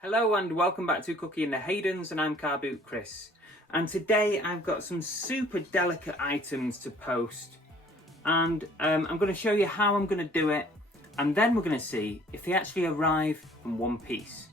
Hello and welcome back to Cookie in the Haydens, and I'm Car Boot Chris. And today I've got some super delicate items to post, and I'm going to show you how I'm going to do it, and then we're going to see if they actually arrive in one piece.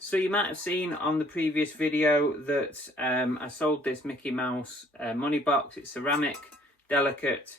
So you might have seen on the previous video that I sold this Mickey Mouse money box. It's ceramic, delicate.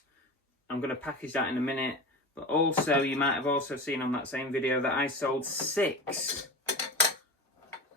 I'm going to package that in a minute. But also, you might have also seen on that same video that I sold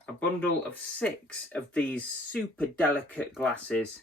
a bundle of 6 of these super delicate glasses.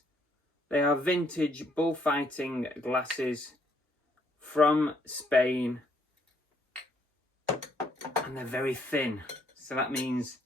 They are vintage bullfighting glasses from Spain, and they're very thin. So that means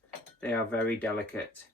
they are very delicate.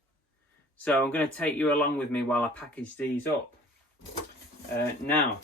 So I'm going to take you along with me while I package these up. Now,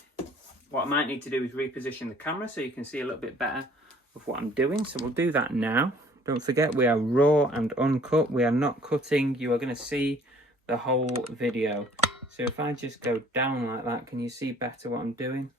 what I might need to do is reposition the camera so you can see a little bit better of what I'm doing. So we'll do that now. Don't forget, we are raw and uncut. We are not cutting. You are going to see the whole video. So if I just go down like that, can you see better what I'm doing?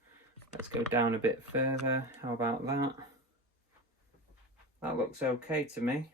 Let's go down a bit further. How about that? That looks okay to me.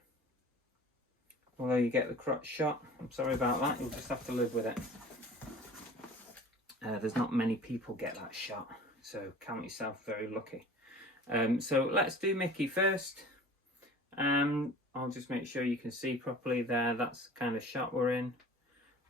Although you get the crotch shot. I'm sorry about that. You'll just have to live with it. There's not many people get that shot, so count yourself very lucky. So let's do Mickey first. I'll just make sure you can see properly there. That's the kind of shot we're in.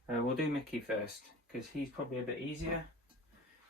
We'll do Mickey first because he's probably a bit easier,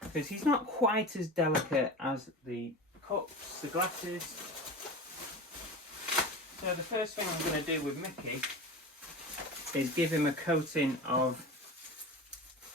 because he's not quite as delicate as the cups, the glasses. So the first thing I'm going to do with Mickey is give him a coating of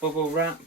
bubble wrap.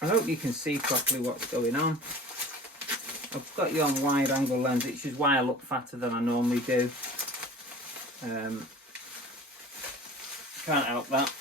I hope you can see properly what's going on. I've got you on wide angle lens, which is why I look fatter than I normally do. Can't help that.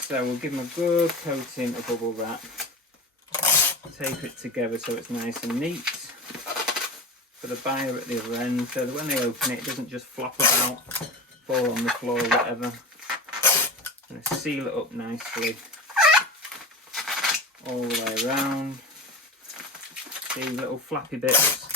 So we'll give him a good coating of bubble wrap. Tape it together so it's nice and neat for the buyer at the other end, so that when they open it, it doesn't just flop about, fall on the floor or whatever. I'm going to seal it up nicely all the way around. See, little flappy bits.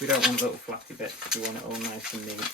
We don't want little flappy bits, we want it all nice and neat.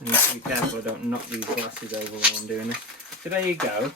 I need to be careful I don't knock these glasses over while I'm doing this. So there you go.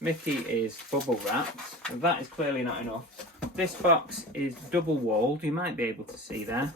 Mickey is bubble wrapped, and that is clearly not enough. This box is double walled. You might be able to see there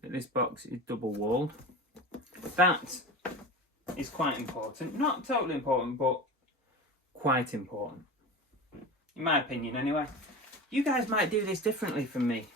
that this box is double walled. That is quite important. Not totally important, but quite important. In my opinion, anyway. You guys might do this differently from me.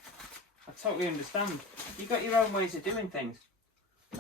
I totally understand. You've got your own ways of doing things.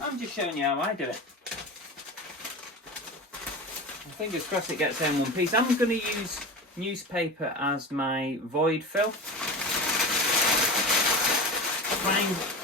I'm just showing you how I do it. Fingers crossed it gets there in one piece. I'm going to use newspaper as my void fill.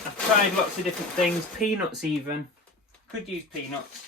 I've tried lots of different things, peanuts even. Could use peanuts.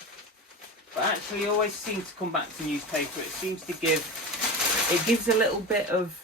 But actually I always seem to come back to newspaper. It seems to gives a little bit of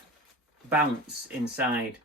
bounce inside.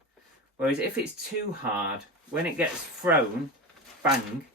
Whereas if it's too hard, when it gets thrown, bang,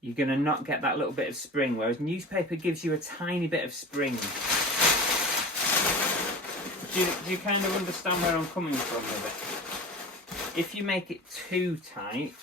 you're going to not get that little bit of spring, whereas newspaper gives you a tiny bit of spring. Do you kind of understand where I'm coming from with it? If you make it too tight,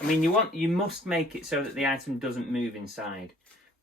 I mean, you must make it so that the item doesn't move inside,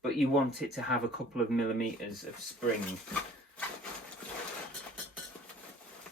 but you want it to have a couple of millimeters of spring.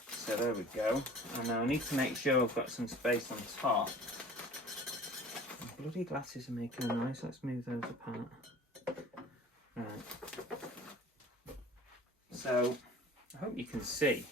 So there we go. And now I need to make sure I've got some space on top. Bloody glasses are making a noise. Let's move those apart. Right. So, I hope you can see.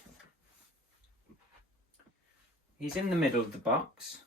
He's in the middle of the box.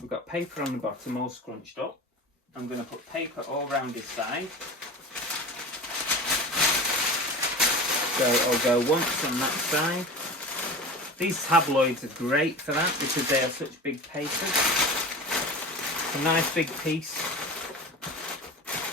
We've got paper on the bottom, all scrunched up. I'm going to put paper all around his side. So I'll go once on that side. These tabloids are great for that because they are such big papers. A nice big piece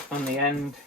on the end,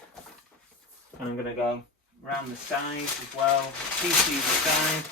and I'm going to go around the sides as well. Piece either side,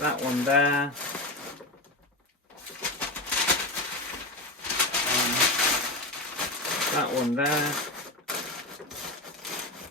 that one there, that one there.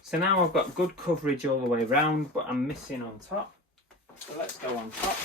So now I've got good coverage all the way around, but I'm missing on top. So let's go on top.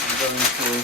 I'm going to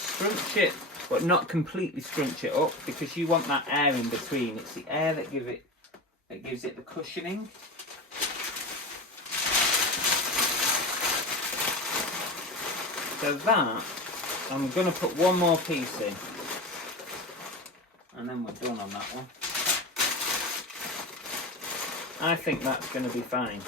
scrunch it, but not completely scrunch it up, because you want that air in between. It's the air that gives it the cushioning. So that, I'm going to put one more piece in, and then we're done on that one. I think that's going to be fine.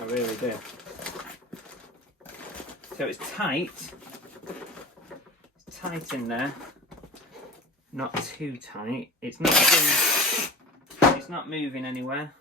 I really do. So it's tight. It's tight in there. Not too tight. It's not moving anywhere.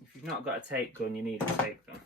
If you've not got a tape gun, you need a tape gun.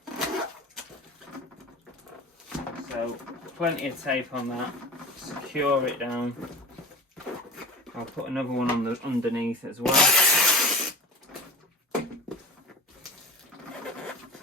So plenty of tape on that. Secure it down. I'll put another one on the underneath as well.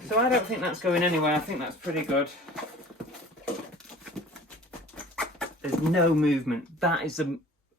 So I don't think that's going anywhere. I think that's pretty good. There's no movement. That is a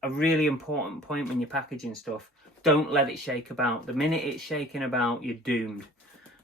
really important point when you're packaging stuff. Don't let it shake about. The minute it's shaking about, you're doomed.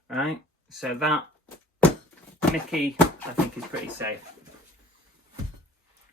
Right? So that Mickey, I think, is pretty safe.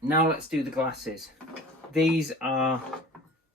Now let's do the glasses. These are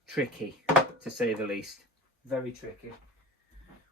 tricky, to say the least. Very tricky.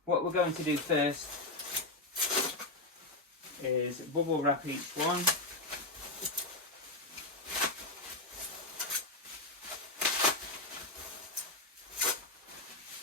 What we're going to do first is bubble wrap each one.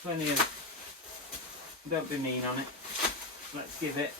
Plenty of, don't be mean on it. Let's give it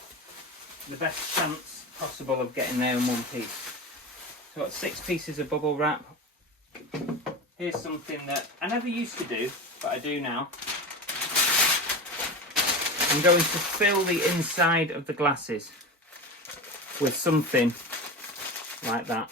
the best chance possible of getting there in one piece. So I've got 6 pieces of bubble wrap. Here's something that I never used to do, but I do now. I'm going to fill the inside of the glasses with something like that.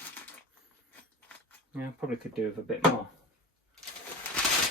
Yeah, I probably could do with a bit more.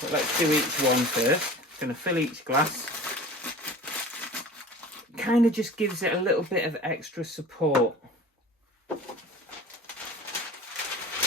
But let's do each one first. I'm going to fill each glass. Kind of just gives it a little bit of extra support. I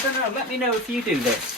don't know, let me know if you do this.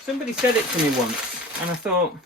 Somebody said it to me once, and I thought,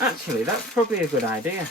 actually, that's probably a good idea.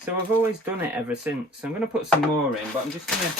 So I've always done it ever since. I'm going to put some more in, but I'm just going to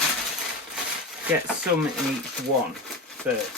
get some in each one first.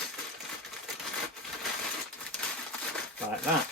Like that.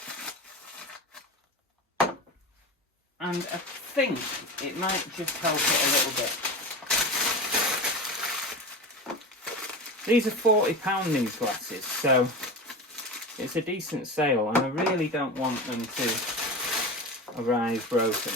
And I think it might just help it a little bit. These are £40, these glasses, so it's a decent sale, and I really don't want them to arrive broken.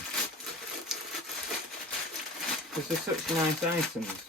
Because they're such nice items.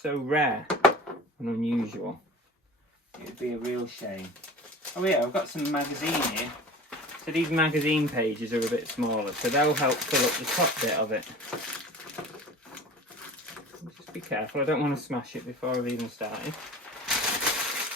So rare and unusual. It would be a real shame. Oh yeah, I've got some magazine here. So these magazine pages are a bit smaller, so they'll help fill up the top bit of it. Just be careful, I don't want to smash it before I've even started.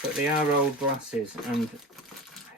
But they are old glasses, and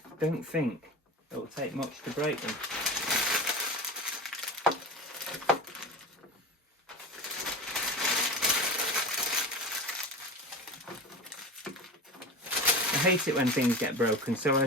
I don't think it will take much to break them. I hate it when things get broken, so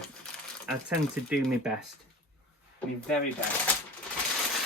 I tend to do my best, my very best,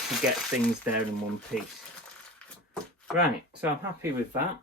to get things there in one piece. Right, so I'm happy with that.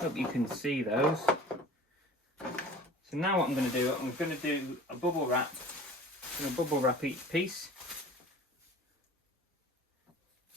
Hope you can see those. So now what I'm going to do, I'm going to do a bubble wrap. I'm going to bubble wrap each piece.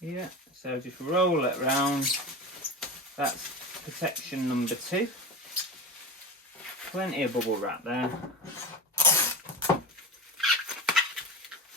Yeah, so just roll it round. That's protection number 2. Plenty of bubble wrap there.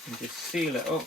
And just seal it up.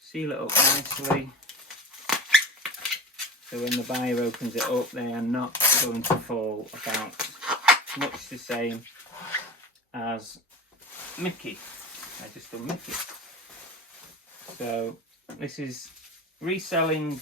Seal it up nicely. So when the buyer opens it up, they are not going to fall about. Much the same as Mickey. I just done Mickey. So this is Reselling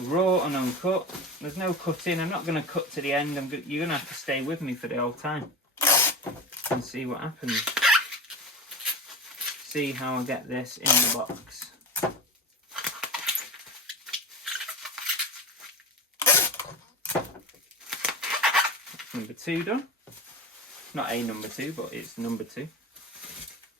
Raw and Uncut. There's no cutting. I'm not going to cut to the end. You're going to have to stay with me for the whole time and see what happens. See how I get this in the box. number 2 done. Not a number 2, but it's number 2.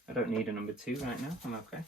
I don't need a number 2 right now, I'm okay.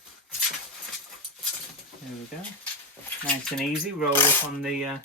There we go. Nice and easy, roll up on the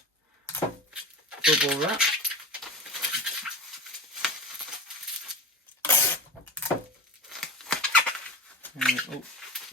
bubble wrap. Oh,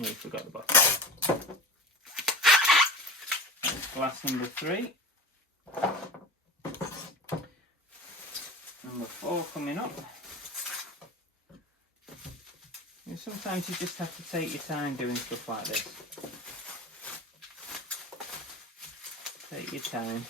no, forgot the bottom. That's glass number 3. Number 4 coming up. And sometimes you just have to take your time doing stuff like this. Take your time,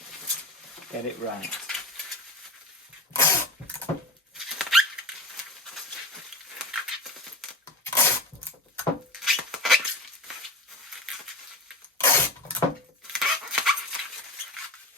get it right.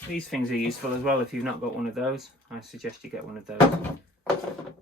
These things are useful as well if you've not got one of those. I suggest you get one of those.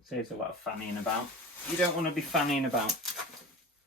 Saves a lot of fannying about. You don't want to be fannying about.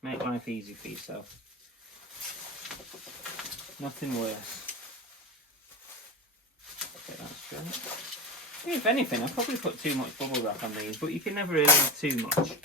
Make life easy for yourself. Nothing worse. Get that straight. If anything, I probably put too much bubble wrap on these, but you can never really have too much.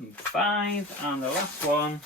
Number 5, and the last one.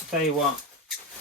I'll tell you what,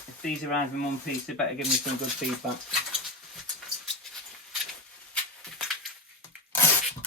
if these arrive in one piece, they better give me some good feedback.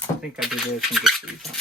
I think I deserve some good feedback.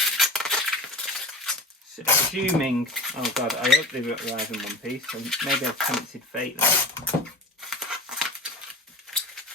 So assuming, oh god, I hope they arrive in one piece, and maybe I've tempted fate there.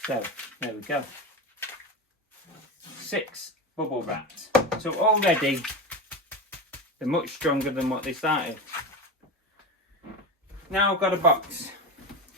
So, there we go. 6 bubble wraps. So already, they're much stronger than what they started. Now I've got a box.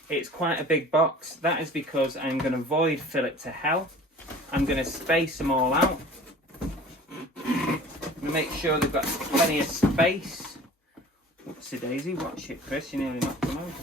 It's quite a big box. That is because I'm going to void fill it to hell. I'm going to space them all out. I'm going to make sure they've got plenty of space. Whoopsie daisy, watch it Chris, you nearly knocked them over.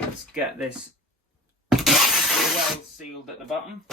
Let's get this well sealed at the bottom.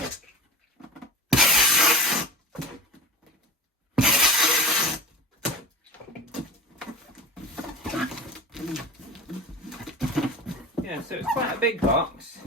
Yeah, so it's quite a big box,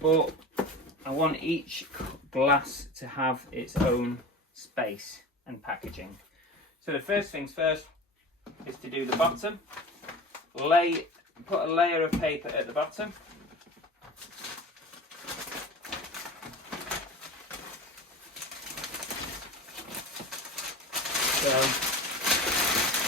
but I want each glass to have its own space and packaging. So the first things first is to do the bottom. Put a layer of paper at the bottom. So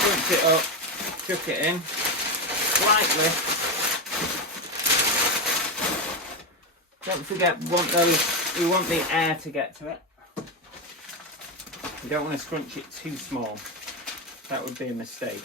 crunch it up, chuck it in slightly. Don't forget, we want the air to get to it. You don't want to scrunch it too small. That would be a mistake.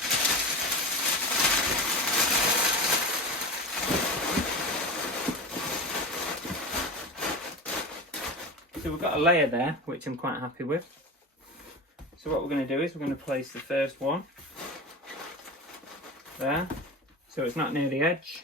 So we've got a layer there, which I'm quite happy with. So what we're going to do is we're going to place the first one there, so it's not near the edge.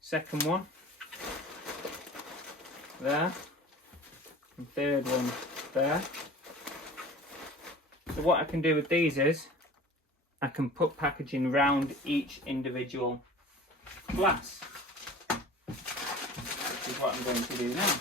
Second one there, and third one there. So what I can do with these is I can put packaging round each individual glass, which is what I'm going to do now.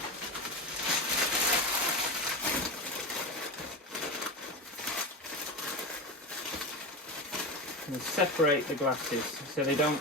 I'm going to separate the glasses so they don't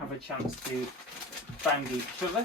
have a chance to bang each other.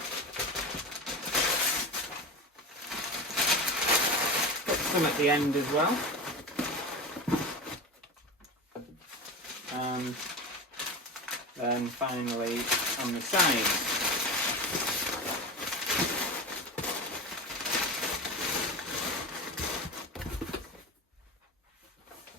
Put some at the end as well. And then finally on the sides.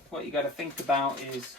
What you got to think about is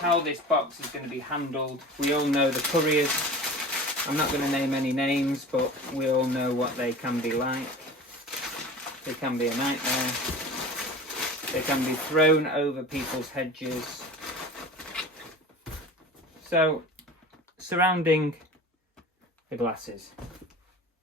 how this box is going to be handled. We all know the couriers. I'm not going to name any names, but we all know what they can be like. They can be a nightmare. They can be thrown over people's hedges. So, surrounding the glasses.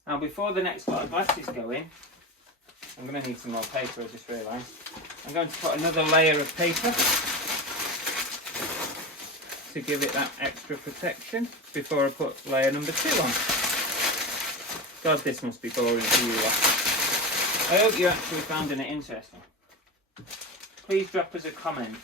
Now, before the next lot of glasses go in, I'm going to need some more paper, I just realised. I'm going to put another layer of paper to give it that extra protection before I put layer number 2 on. God, this must be boring for you lot. I hope you actually found it interesting. Please drop us a comment.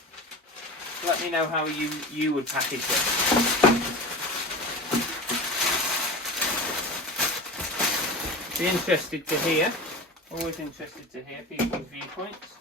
Let me know how you would package this. Be interested to hear. Always interested to hear people's viewpoints.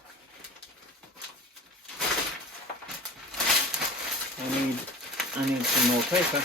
I need some more paper.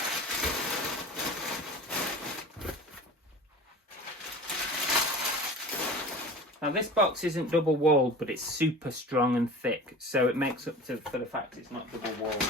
Now this box isn't double walled, but it's super strong and thick, so it makes up for the fact it's not double walled.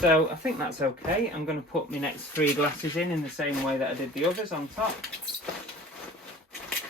So I think that's okay. I'm going to put my next 3 glasses in the same way that I did the others on top.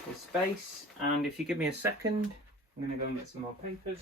With space, and if you give me a second, I'm going to go and get some more papers.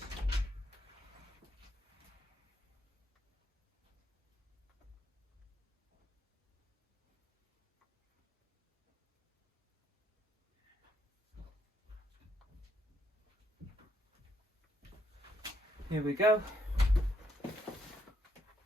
Here we go.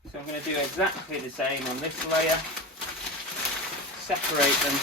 So I'm going to do exactly the same on this layer. Separate them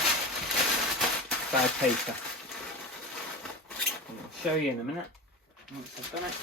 by paper. And I'll show you in a minute once I've done it.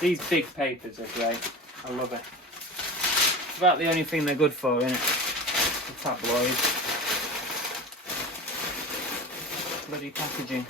These big papers are great. I love it. It's about the only thing they're good for, isn't it? The tabloids. Bloody packaging.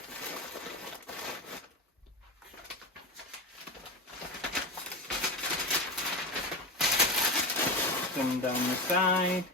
Some down the side.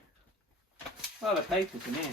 Well, the paper's in here.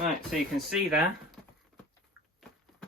Right, so you can see there,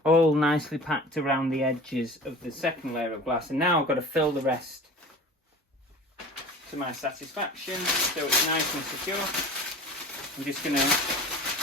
all nicely packed around the edges of the second layer of glass, and now I've got to fill the rest to my satisfaction so it's nice and secure. I'm just going to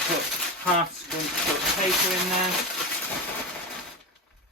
put half scrunched up paper in there.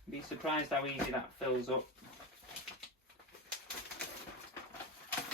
Be surprised how easy that fills up.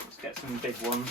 Let's get some big ones.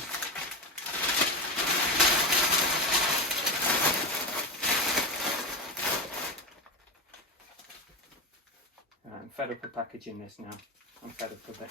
I'm fed up of packaging this now. I'm fed up of it.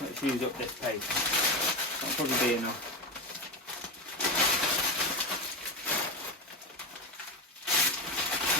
Let's use up this paper. That'll probably be enough.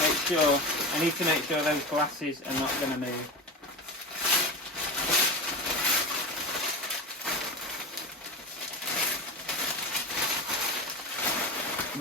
Make sure, I need to make sure those glasses are not going to move.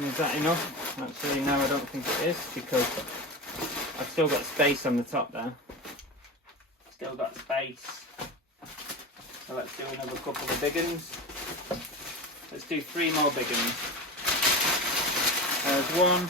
Is that enough? Actually, no, I don't think it is, because I've still got space on the top there. Still got space. So let's do another couple of big ones. Let's do 3 more big ones. There's 1,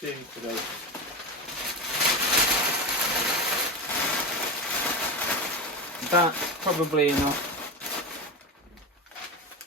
2, 3. That's probably enough.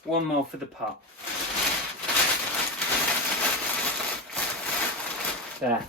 1 more for the pot. There.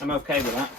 I'm okay with that.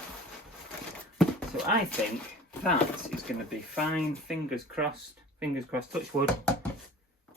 So I think that is going to be fine. Fingers crossed. Fingers crossed. Touch wood.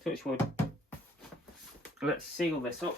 Touch wood. Let's seal this up.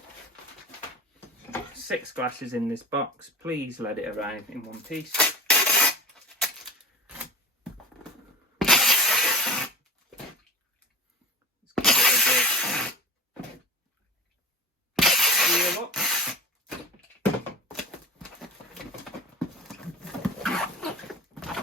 6 glasses in this box. Please let it arrive in one piece.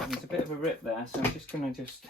There's a bit of a rip there, so I'm just going to just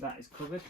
that is covered.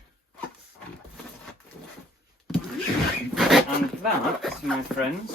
And that, my friends,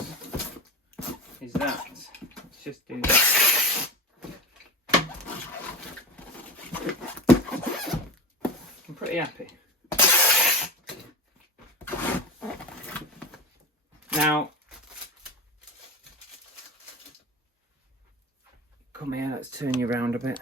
is that. Let's just do that. I'm pretty pretty happy. Now, come here, let's turn you around a bit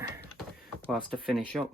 whilst I finish up.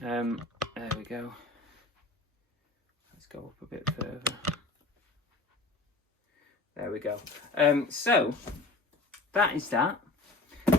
There we go. Let's go up a bit further. There we go. So, that is that.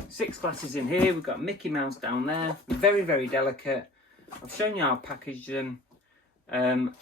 6 glasses in here. We've got Mickey Mouse down there. Very, very delicate. I've shown you how I packaged them. And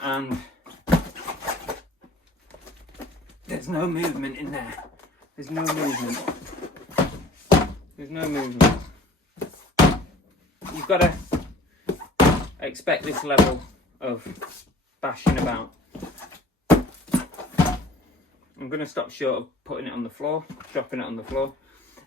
there's no movement in there. There's no movement. There's no movement. You've got to expect this level of bashing about. I'm going to stop short of putting it on the floor, dropping it on the floor.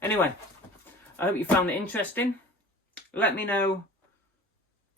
Anyway, I hope you found it interesting. Let me know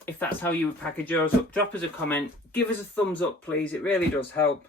if that's how you would package yours up. Drop us a comment. Give us a thumbs up, please. It really does help.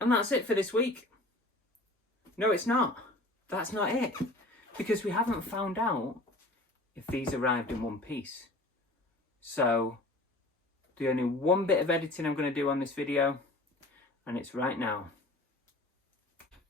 And that's it for this week. No, it's not. That's not it. Because we haven't found out if these arrived in one piece. So, the only one bit of editing I'm going to do on this video, and it's right now.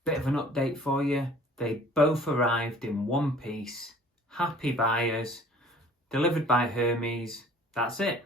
Bit of an update for you. They both arrived in one piece. Happy buyers. Delivered by Hermes. That's it.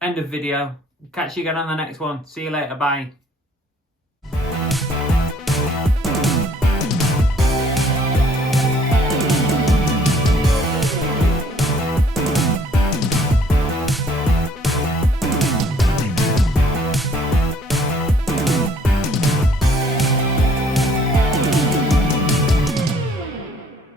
End of video. Catch you again on the next one. See you later. Bye.